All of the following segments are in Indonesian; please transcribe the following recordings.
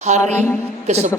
Hari ke-10.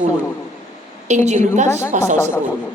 Injil Lukas pasal 10.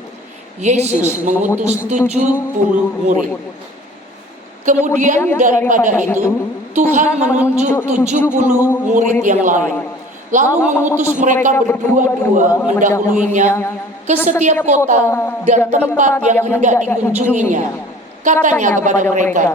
Yesus mengutus 70 murid. Kemudian daripada itu, Tuhan menunjuk 70 murid yang lain, lalu mengutus mereka berdua-dua mendahuluinya ke setiap kota dan tempat yang hendak dikunjunginya. Katanya kepada mereka,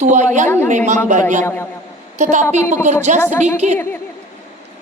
"Tuaian memang banyak, tetapi pekerja sedikit.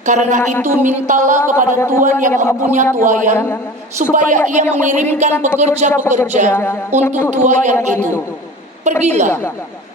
Karena itu mintalah kepada Tuhan yang mempunyai tuaian, supaya ia mengirimkan pekerja-pekerja untuk tuaian itu. Pergilah,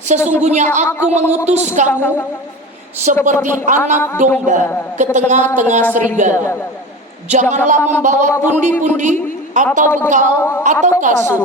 sesungguhnya aku mengutus kamu seperti anak domba ke tengah-tengah serigala. Janganlah membawa pundi-pundi atau bekal atau kasut,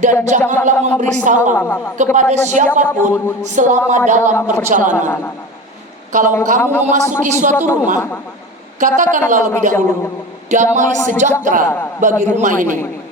dan janganlah memberi salam kepada siapapun selama dalam perjalanan. Kalau kamu memasuki suatu rumah, katakanlah lebih dahulu, damai sejahtera bagi rumah ini.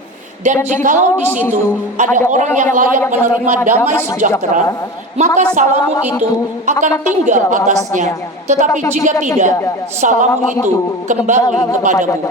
Dan jikalau di situ ada orang yang layak menerima damai sejahtera, maka salammu itu akan tinggal atasnya. Tetapi jika tidak, salammu itu kembali kepadamu.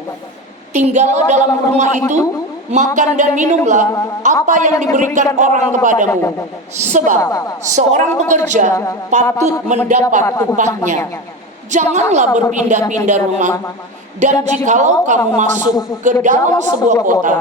Tinggallah dalam rumah itu, makan dan minumlah apa yang diberikan orang kepadamu, sebab seorang pekerja patut mendapat upahnya. Janganlah berpindah-pindah rumah. Dan jikalau kamu masuk ke dalam sebuah kota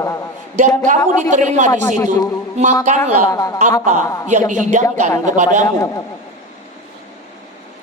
dan kamu diterima di situ, makanlah apa yang dihidangkan kepadamu.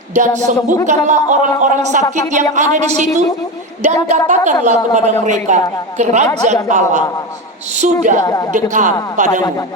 Dan sembuhkanlah orang-orang sakit yang ada di situ, dan katakanlah kepada mereka, kerajaan Allah sudah dekat padamu.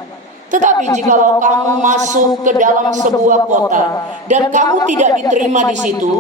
Tetapi jikalau kamu masuk ke dalam sebuah kota dan kamu tidak diterima di situ,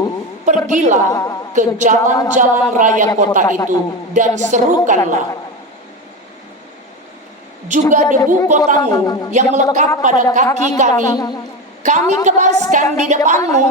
pergilah ke jalan-jalan raya kota itu dan serukanlah juga debu kotamu yang melekat pada kaki kami kebaskan di depanmu.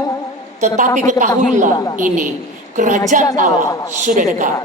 Tetapi ketahuilah ini, kerajaan Allah sudah dekat.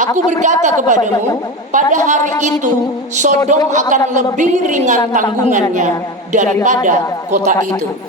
Aku berkata kepadamu, pada hari itu Sodom akan lebih ringan tanggungannya daripada kota itu."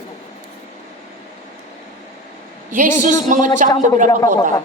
Yesus mengecam beberapa kota.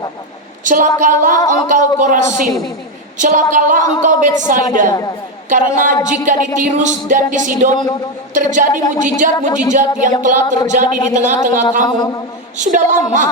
"Celakalah engkau Korazim, celakalah engkau Betsaida, karena jika di Tirus dan di Sidon terjadi mujizat-mujizat yang telah terjadi di tengah-tengah kamu, sudah lama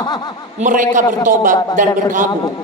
mereka bertobat dan berkabung.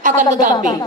Akan tetapi,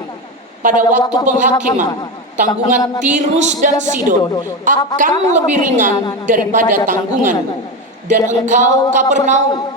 pada waktu penghakiman, tanggungan Tirus dan Sidon akan lebih ringan daripada tanggungan. Dan engkau Kapernaum,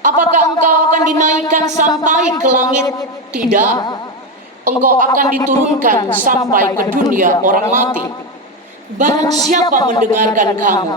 apakah engkau akan dinaikkan sampai ke langit? Tidak. Engkau akan diturunkan sampai ke dunia orang mati. Barang siapa mendengarkan kamu,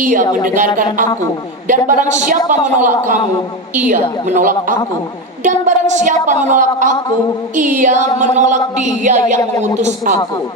ia mendengarkan aku. Dan barang siapa menolak kamu, ia menolak aku. Dan barang siapa menolak aku, ia menolak dia yang mengutus aku."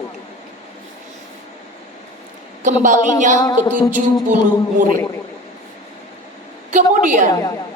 Kembalinya ke-70 murid. Kemudian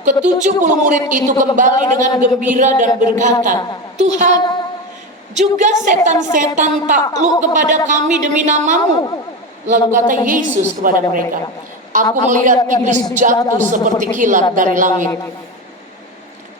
ke-70 murid itu kembali dengan gembira dan berkata, "Tuhan, juga setan-setan takluk kepada kami demi namamu." Lalu kata Yesus kepada mereka, "Aku melihat iblis jatuh seperti kilat dari langit.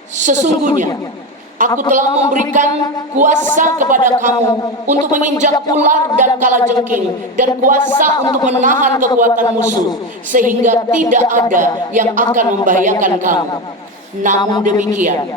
Sesungguhnya aku telah memberikan kuasa kepada kamu untuk menginjak ular dan kalajengking, dan kuasa untuk menahan kekuatan musuh, sehingga tidak ada yang akan membahayakan kamu. Namun demikian,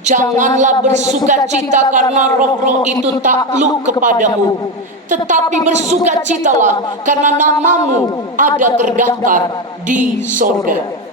janganlah bersukacita karena roh-roh itu takluk kepadamu, tetapi bersukacitalah karena namamu ada terdaftar di sorga."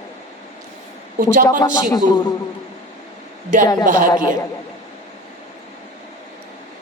Ucapan syukur dan bahagia.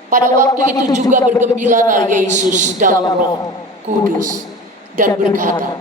Pada waktu itu juga bergembiralah Yesus dalam Roh Kudus dan berkata,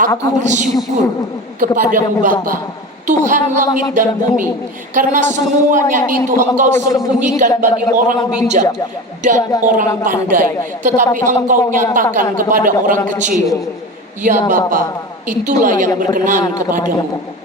"Aku bersyukur kepadamu Bapa, Tuhan langit dan bumi, karena semuanya itu Engkau sembunyikan bagi orang bijak dan orang pandai, tetapi Engkau nyatakan kepada orang kecil. Ya Bapa, itulah yang berkenan kepadamu.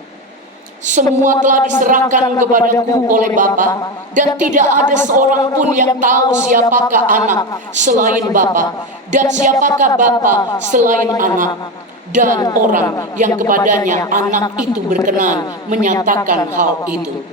Semua telah diserahkan kepadaku oleh Bapa, dan tidak ada seorang pun yang tahu siapakah anak selain Bapa, dan siapakah Bapa selain anak, dan orang yang kepadanya anak itu berkenan menyatakan hal itu.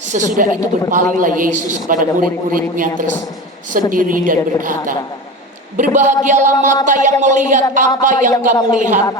Sesudah itu berpalinglah Yesus kepada murid-muridnya sendiri dan berkata, "Berbahagialah mata yang melihat apa yang kamu lihat,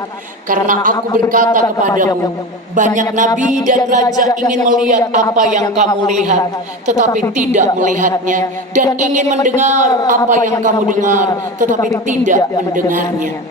karena aku berkata kepadamu, banyak nabi dan raja ingin melihat apa yang kamu lihat, tetapi tidak melihatnya, dan ingin mendengar apa yang kamu dengar, tetapi tidak mendengarnya."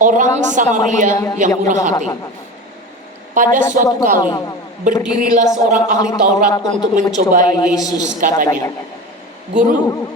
Orang Samaria yang murah hati. Pada suatu kali, berdirilah seorang ahli Taurat untuk mencobai Yesus, katanya, "Guru,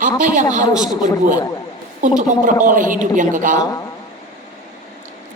apa yang harus kuperbuat untuk memperoleh hidup yang kekal?"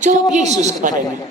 Jawab Yesus kepadanya,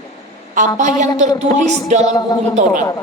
"Apa yang tertulis dalam hukum Taurat?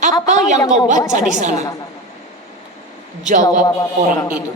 Apa yang kau baca di sana?" Jawab orang itu,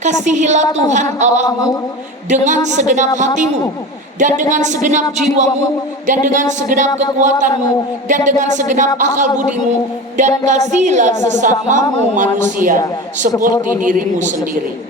"Kasihilah Tuhan Allahmu dengan segenap hatimu, dan dengan segenap jiwamu, dan dengan segenap kekuatanmu, dan dengan segenap akal budimu, dan kasihilah sesamamu manusia seperti dirimu sendiri."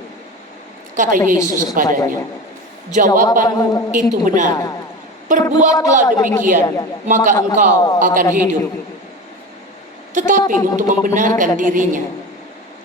Kata Yesus kepadanya, "Jawabanmu itu benar. Perbuatlah demikian, maka engkau akan hidup." Tetapi untuk membenarkan dirinya,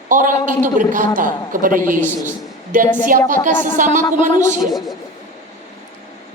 orang itu berkata kepada Yesus, "Dan siapakah sesamaku manusia?"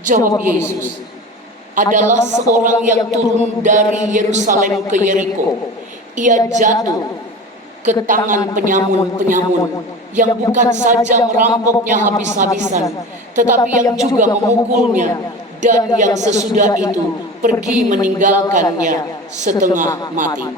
Jawab Yesus, "Adalah seorang yang turun dari Yerusalem ke Yeriko. Ia jatuh ke tangan penyamun-penyamun yang bukan saja merampoknya habis-habisan, tetapi yang juga memukulnya, dan yang sesudah itu pergi meninggalkannya setengah mati."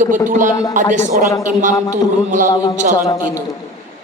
Kebetulan ada seorang imam turun melalui jalan itu.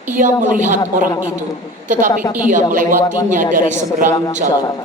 Ia melihat orang itu, tetapi ia melewatinya dari seberang jalan.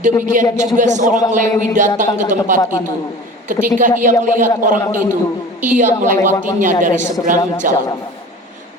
Demikian juga seorang Lewi datang ke tempat itu. Ketika ia melihat orang itu, ia melewatinya dari seberang jalan.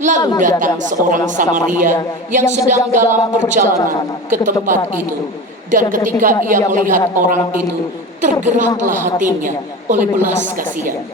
Lalu datang seorang Samaria yang sedang dalam perjalanan ke tempat itu. Dan ketika ia melihat orang itu, tergeraklah hatinya oleh belas kasihan.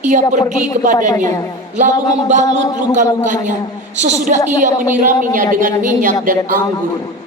Ia pergi kepadanya, lalu membalut luka-lukanya. Sesudah ia menyiraminya dengan minyak dan anggur.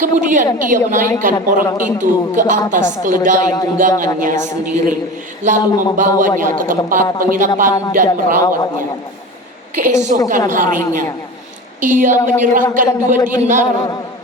Kemudian ia menaikkan orang itu ke atas keledai tunggangannya sendiri, lalu membawanya ke tempat penginapan dan merawatnya. Keesokan harinya, ia menyerahkan 2 dinar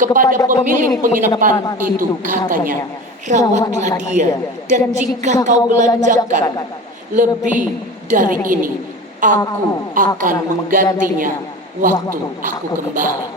kepada pemilik penginapan itu, katanya, "Rawatlah dia, dan jika kau belanjakan lebih dari ini, aku akan menggantinya waktu aku kembali."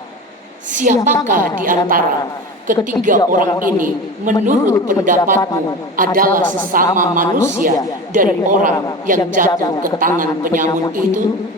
Siapakah di antara ketiga orang ini menurut pendapatmu adalah sesama manusia dari orang yang jatuh ke tangan penyamun itu?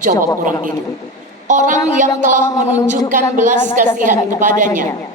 Jawab orang itu, "Orang yang telah menunjukkan belas kasihan kepadanya."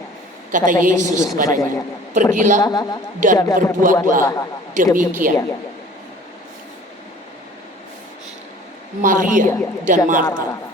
Kata Yesus kepadanya, "Pergilah dan berbuatlah demikian." Maria dan Marta.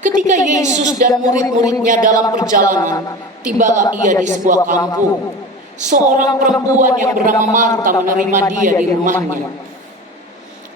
Ketika Yesus dan murid-muridnya dalam perjalanan, tibalah ia di sebuah kampung. Seorang perempuan yang bernama Marta menerima dia di rumahnya.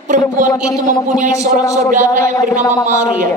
Perempuan itu mempunyai seorang saudara yang bernama Maria.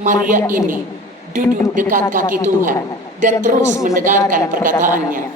Maria ini duduk dekat kaki Tuhan dan terus mendengarkan perkataannya.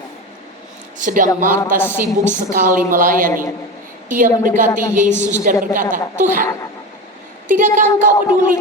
Sedang Marta sibuk sekali melayani. Ia mendekati Yesus dan berkata, "Tuhan, tidakkah engkau peduli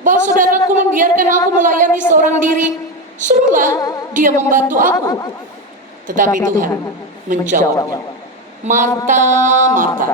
bahwa saudaraku membiarkan aku melayani seorang diri? Suruhlah dia membantu aku." Tetapi Tuhan menjawabnya, "Marta, Marta,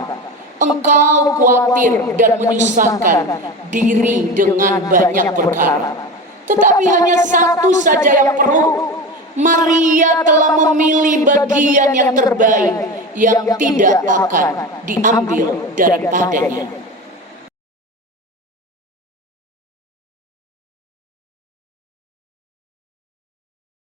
engkau khawatir dan menyusahkan diri dengan banyak perkara. Tetapi hanya satu saja yang perlu. Maria telah memilih bagian yang terbaik, yang tidak akan diambil daripadanya."